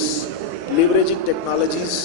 is leveraging technologies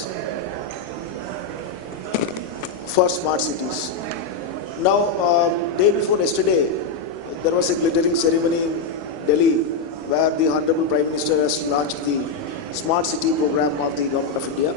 for smart cities. Now, day before yesterday, there was a glittering ceremony in Delhi where the Honorable Prime Minister has launched the Smart City program of the Government of India.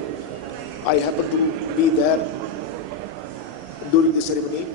I happened to be there during the ceremony.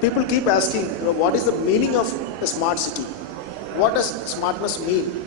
People keep asking, what is the meaning of a smart city? What does smartness mean?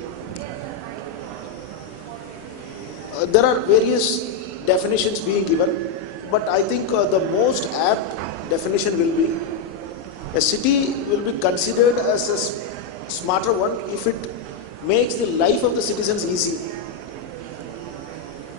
There are various definitions being given, but I think the most apt definition will be a city will be considered as a smarter one if it makes the life of the citizens easy.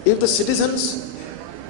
If the citizens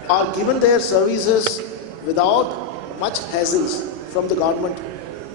are given their services without much hassles from the government,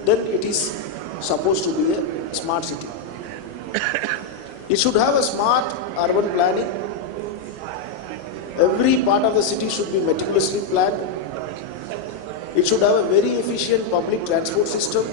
then it is supposed to be a smart city. It should have a smart urban planning. Every part of the city should be meticulously planned. It should have a very efficient public transport system.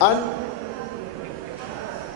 And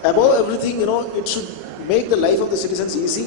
above everything, it should make the life of the citizens easy.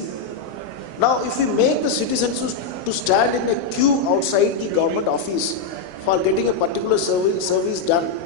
Now, if we make the citizens to stand in a queue outside the government office for getting a particular service done,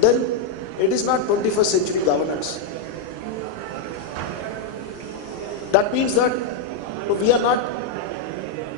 then it is not 21st century governance. That means that we are not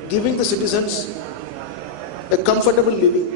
giving the citizens a comfortable living.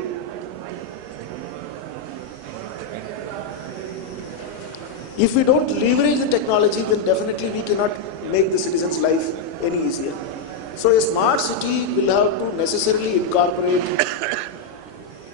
If we don't leverage the technology, then definitely we cannot make the citizens' life any easier. So a smart city will have to necessarily incorporate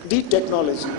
the technology,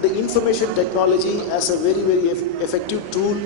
the information technology as a very, very effective tool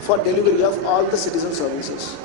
for delivery of all the citizen services.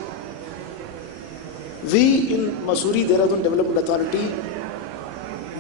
We in Mussoorie Dehradun Development Authority,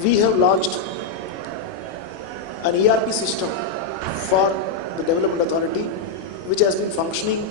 we have launched an ERP system for the Development Authority, which has been functioning.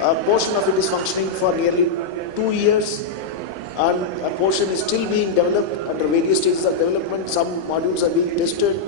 A portion of it is functioning for nearly 2 years, and a portion is still being developed under various stages of development. Some modules are being tested.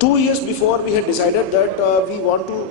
2 years before, we had decided that we want to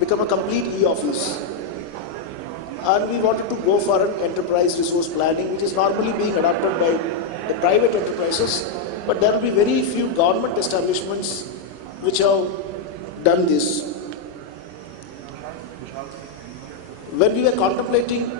become a complete e-office, and we wanted to go for an enterprise resource planning, which is normally being adopted by the private enterprises, but there will be very few government establishments which have done this. When we were contemplating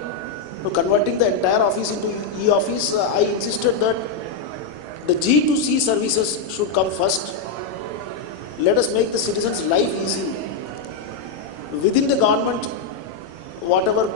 converting the entire office into e-office, I insisted that the G2C services should come first. Let us make the citizens' life easy. Within the government, whatever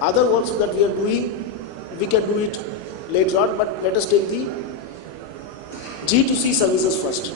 other works that we are doing, we can do it later on, but let us take the G2C services first.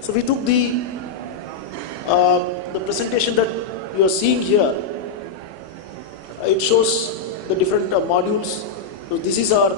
So we took the presentation that you are seeing here. It shows the different modules. So this is our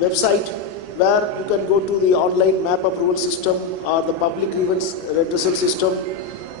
website where you can go to the online map approval system or the public grievance redressal system,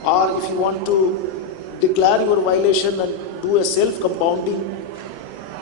or if you want to declare your violation and do a self-compounding,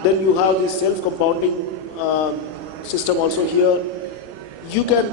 then you have this self-compounding system also here. You can,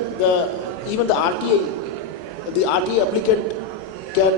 even the RTA applicant can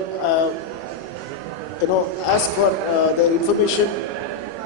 ask for their information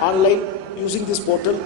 online using this portal.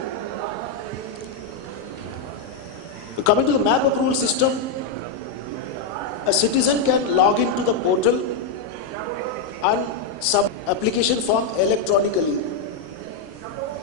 Coming to the map approval system, a citizen can log into the portal and submit application form electronically,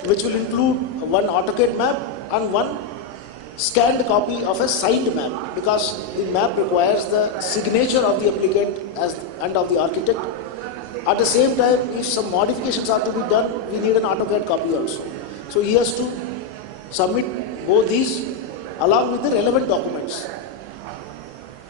which will include one AutoCAD map and one scanned copy of a signed map, because the map requires the signature of the applicant and of the architect. At the same time, if some modifications are to be done, we need an AutoCAD copy also. So he has to submit both these along with the relevant documents.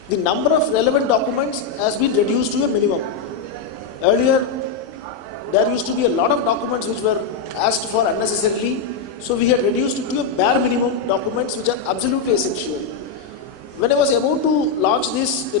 The number of relevant documents has been reduced to a minimum. Earlier, there used to be a lot of documents which were asked for unnecessarily, so we had reduced it to a bare minimum documents which are absolutely essential. When I was about to launch this,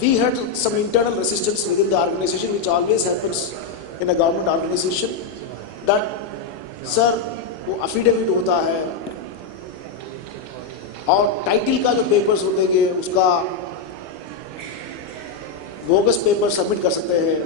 we had some internal resistance within the organization, which always happens in a government organization, that, sir, वो affidavit होता है, और title का जो papers होंगे उसका bogus paper submit कर सकते हैं.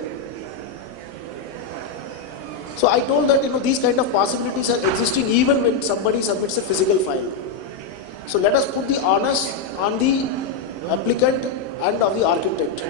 So I told that these kind of possibilities are existing even when somebody submits a physical file. So let us put the onus on the applicant and of the architect.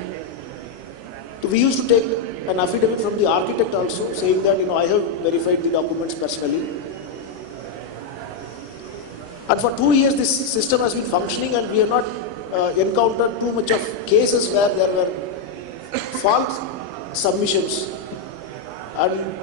So we used to take an affidavit from the architect also saying that I have verified the documents personally. And for 2 years this system has been functioning, and we have not encountered too much of cases where there were false submissions and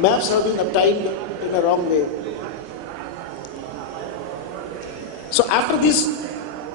maps have been obtained in a wrong way. So after this,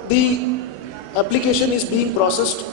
the application is being processed.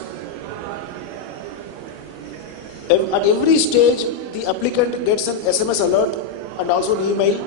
At every stage, the applicant gets an SMS alert and also an email.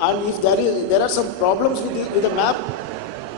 And if there are some problems with the map,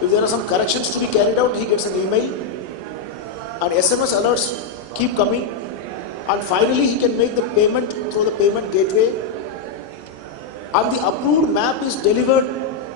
if there are some corrections to be carried out, he gets an email. And SMS alerts keep coming. And finally, he can make the payment through the payment gateway. And the approved map is delivered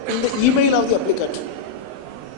in the email of the applicant.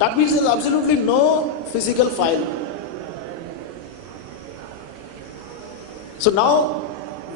That means there is absolutely no physical file. So now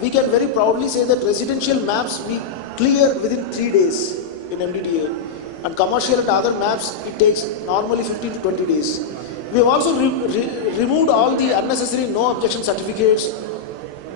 we can very proudly say that residential maps we clear within 3 days in MDDA, and commercial and other maps it takes normally 15 to 20 days. We have also removed all the unnecessary no objection certificates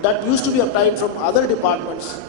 that used to be obtained from other departments.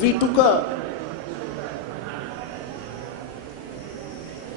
We took a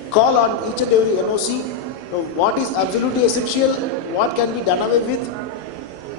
call on each and every NOC, what is absolutely essential, what can be done away with.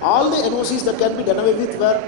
All the NOCs that can be done away with were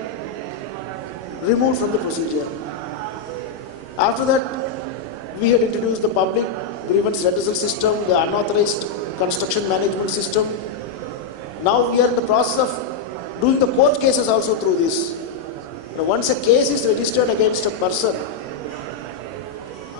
removed from the procedure. After that, we had introduced the public grievance redressal system, the unauthorized construction management system. Now we are in the process of doing the court cases also through this. Once a case is registered against a person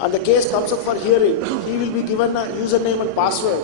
and the case comes up for hearing, he will be given a username and password,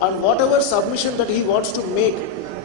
and whatever submission that he wants to make,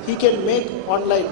he can make online.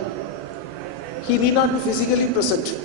He need not be physically present.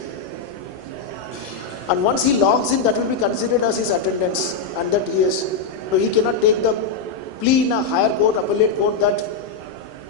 And once he logs in, that will be considered as his attendance, and that he cannot take the plea in a higher court, appellate court, that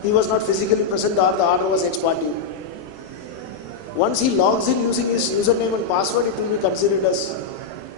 he was not physically present or the order was ex parte. Once he logs in using his username and password, it will be considered as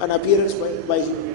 an appearance by him,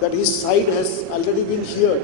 that his side has already been heard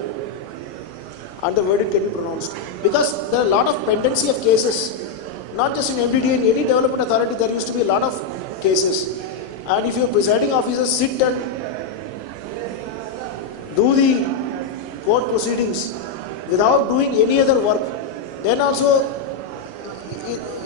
and the verdict can be pronounced. Because there are a lot of pendency of cases, not just in MDDA, in any development authority there used to be a lot of cases. And if your presiding officers sit and do the court proceedings without doing any other work, then also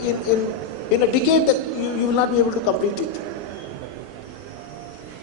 in a decade that you will not be able to complete it.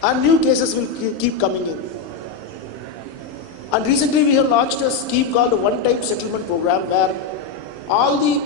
And new cases will keep coming in. And recently we have launched a scheme called the One-Time Settlement Program, where all the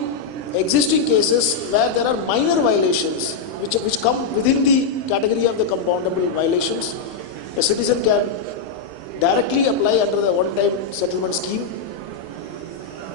existing cases where there are minor violations which come within the category of the compoundable violations, a citizen can directly apply under the One-Time Settlement Scheme,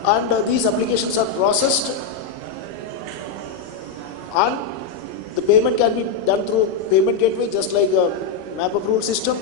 and these applications are processed and the payment can be done through payment gateway, just like a map approval system.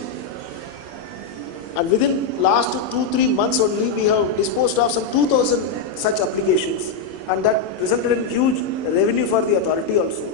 And within last 2-3 months only, we have disposed of some 2,000 such applications, and that resulted in huge revenue for the authority also.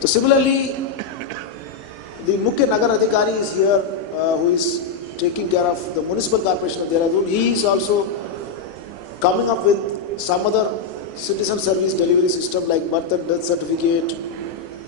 So similarly, the Mukhya Nagar Adhikari is here, who is taking care of the Municipal Corporation of Dehradun. He is also coming up with some other citizen service delivery system like birth and death certificate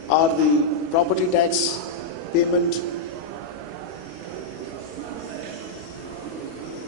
or the property tax payment.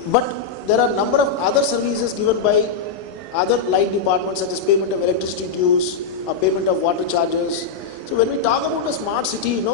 But there are a number of other services given by other line departments, such as payment of electricity dues or payment of water charges. So when we talk about a smart city,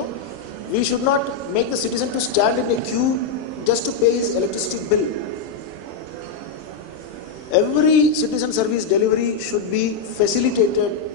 we should not make the citizen to stand in a queue just to pay his electricity bill. Every citizen service delivery should be facilitated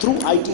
through IT,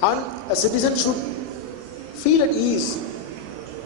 and a citizen should feel at ease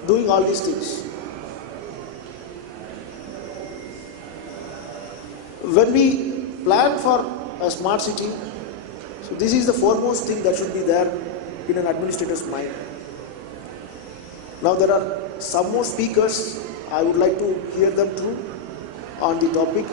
doing all these things. When we plan for a smart city, so this is the foremost thing that should be there. in an administrator's mind. Now there are some more speakers. I would like to hear them through on the topic.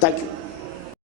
Thank you.